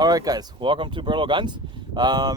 Alright guys, welcome to Burlo Guns.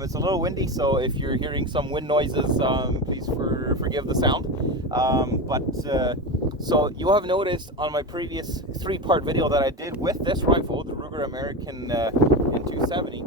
It's a little windy, so if you're hearing some wind noises, please forgive the sound. So you'll have noticed on my previous 3-part video that I did with this rifle, the Ruger American in 270,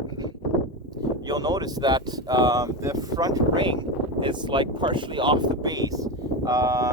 you'll notice that the front ring is like partially off the base,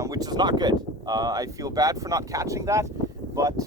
which is not good. I feel bad for not catching that, but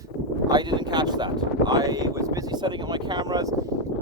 I didn't catch that. I was busy setting up my cameras,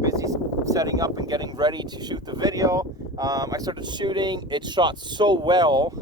busy setting up and getting ready to shoot the video. I started shooting. It shot so well,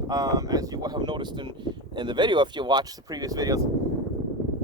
as you will have noticed in the video if you watched the previous videos,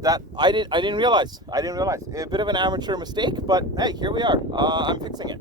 that I didn't realize. A bit of an amateur mistake, but hey, here we are. I'm fixing it.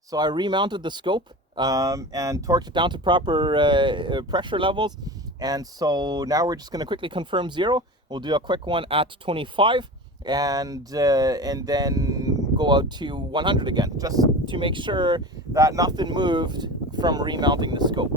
So I remounted the scope and torqued it down to proper pressure levels. And so now we're just going to quickly confirm 0. We'll do a quick one at 25 and then go out to 100 again, just to make sure that nothing moved from remounting the scope.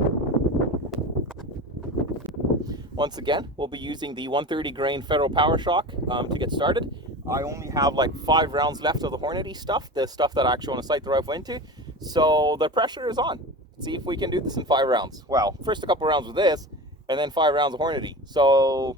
Once again, we'll be using the 130 grain Federal Power Shock to get started. I only have like 5 rounds left of the Hornady stuff, the stuff that I actually want to sight the rifle into. So the pressure is on. See if we can do this in 5 rounds. Well, first a couple rounds with this, and then 5 rounds of Hornady. So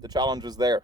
the challenge is there.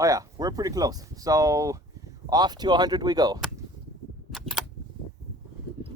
Oh yeah, we're pretty close. So off to 100 we go.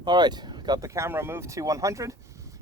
All right, got the camera moved to 100,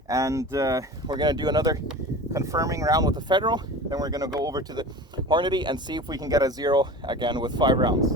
and we're gonna do another confirming round with the Federal. Then we're gonna go over to the Hornady and see if we can get a 0 again with 5 rounds.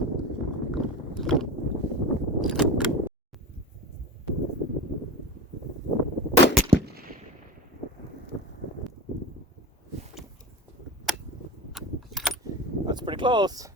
That's pretty close.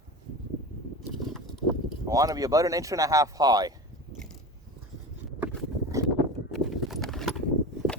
I want to be about 1.5 inches high.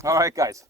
All right, guys.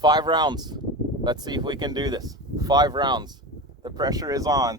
5 rounds. Let's see if we can do this. 5 rounds. The pressure is on.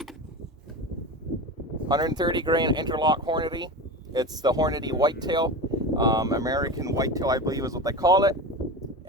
130 grain interlock Hornady. It's the Hornady whitetail. American whitetail, I believe, is what they call it.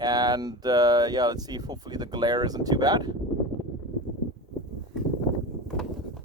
And yeah, let's see if hopefully the glare isn't too bad.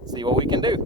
See what we can do.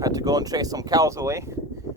Had to go and chase some cows away.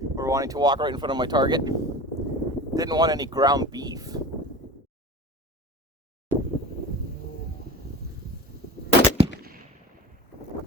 We're wanting to walk right in front of my target. Didn't want any ground beef.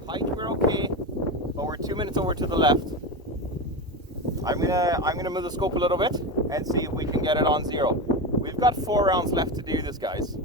Height we're okay, but we're 2 minutes over to the left. I'm gonna move the scope a little bit and see if we can get it on 0. We've got 4 rounds left to do this, guys.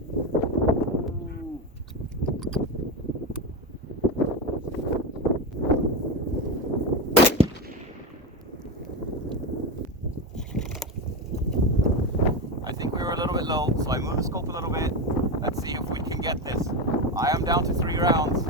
I think we were a little bit low, so I moved the scope a little bit. Let's see if we can get this. I am down to 3 rounds.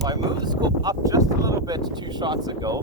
So I moved the scope up just a little bit 2 shots ago.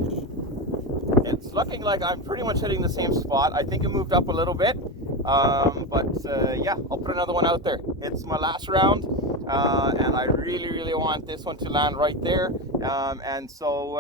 It's looking like I'm pretty much hitting the same spot. I think it moved up a little bit, yeah, I'll put another one out there. It's my last round, and I really want this one to land right there. And so,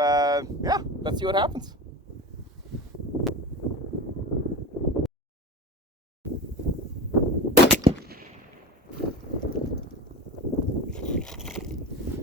yeah, let's see what happens.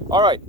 All right,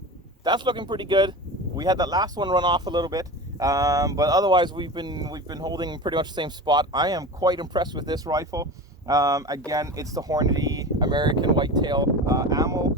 that's looking pretty good. We had that last one run off a little bit, but otherwise we've been holding pretty much the same spot. I am quite impressed with this rifle. Again, it's the Hornady American whitetail ammo,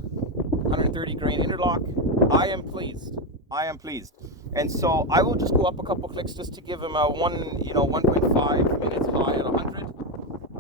130 grain interlock. I am pleased. And so I will just go up a couple clicks just to give him a 1.5 minutes high at 100.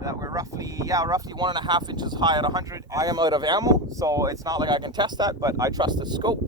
That we're roughly 1.5 inches high at 100. I am out of ammo, so it's not like I can test that, but I trust the scope.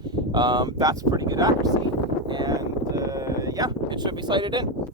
That's pretty good accuracy, and yeah, it should be sighted in.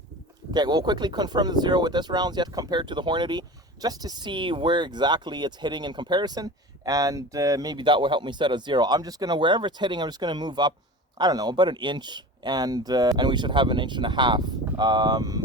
Okay, we'll quickly confirm the 0 with this rounds yet compared to the Hornady, just to see where exactly it's hitting in comparison, and maybe that will help me set a 0. I'm just gonna, wherever it's hitting, I'm just gonna move up, I don't know, about an inch, and we should have an 1.5 inches,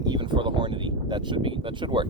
even for the Hornady. That should work.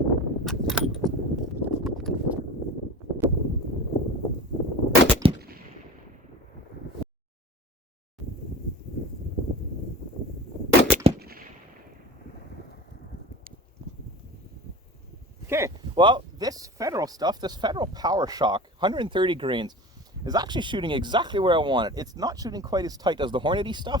Okay, well, this Federal stuff, this Federal Power Shock, 130 grains, is actually shooting exactly where I want it. It's not shooting quite as tight as the Hornady stuff,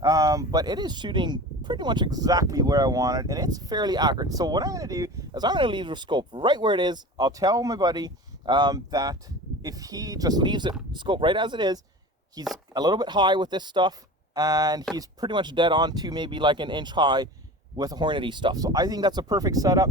but it is shooting pretty much exactly where I want it, and it's fairly accurate. So what I'm going to do is I'm going to leave the scope right where it is. I'll tell my buddy that if he just leaves it scope right as it is, he's a little bit high with this stuff, and he's pretty much dead on to maybe like an inch high with the Hornady stuff. So I think that's a perfect setup.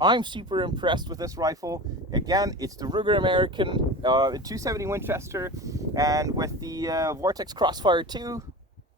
I'm super impressed with this rifle. Again, it's the Ruger American 270 Winchester, and with the Vortex Crossfire 2,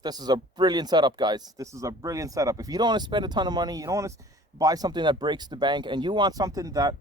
this is a brilliant setup, guys. This is a brilliant setup. If you don't want to spend a ton of money, you don't want to buy something that breaks the bank, and you want something that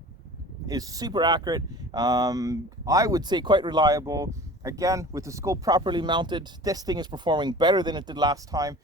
is super accurate, I would say quite reliable. Again, with the scope properly mounted, this thing is performing better than it did last time.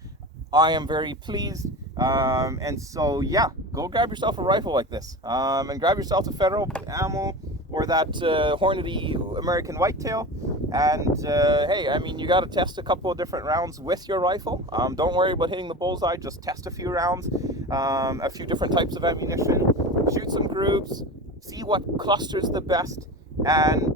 I am very pleased. And so, yeah, go grab yourself a rifle like this, and grab yourself a Federal ammo or that Hornady American Whitetail. And hey, I mean, you got to test a couple of different rounds with your rifle. Don't worry about hitting the bullseye. Just test a few rounds, a few different types of ammunition, shoot some groups, see what clusters the best, and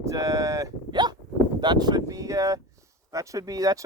yeah, that should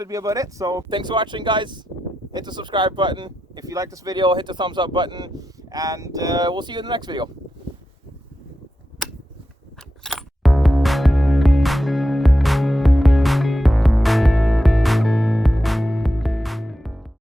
be about it. So thanks for watching, guys. Hit the subscribe button. If you like this video, hit the thumbs up button, and we'll see you in the next video.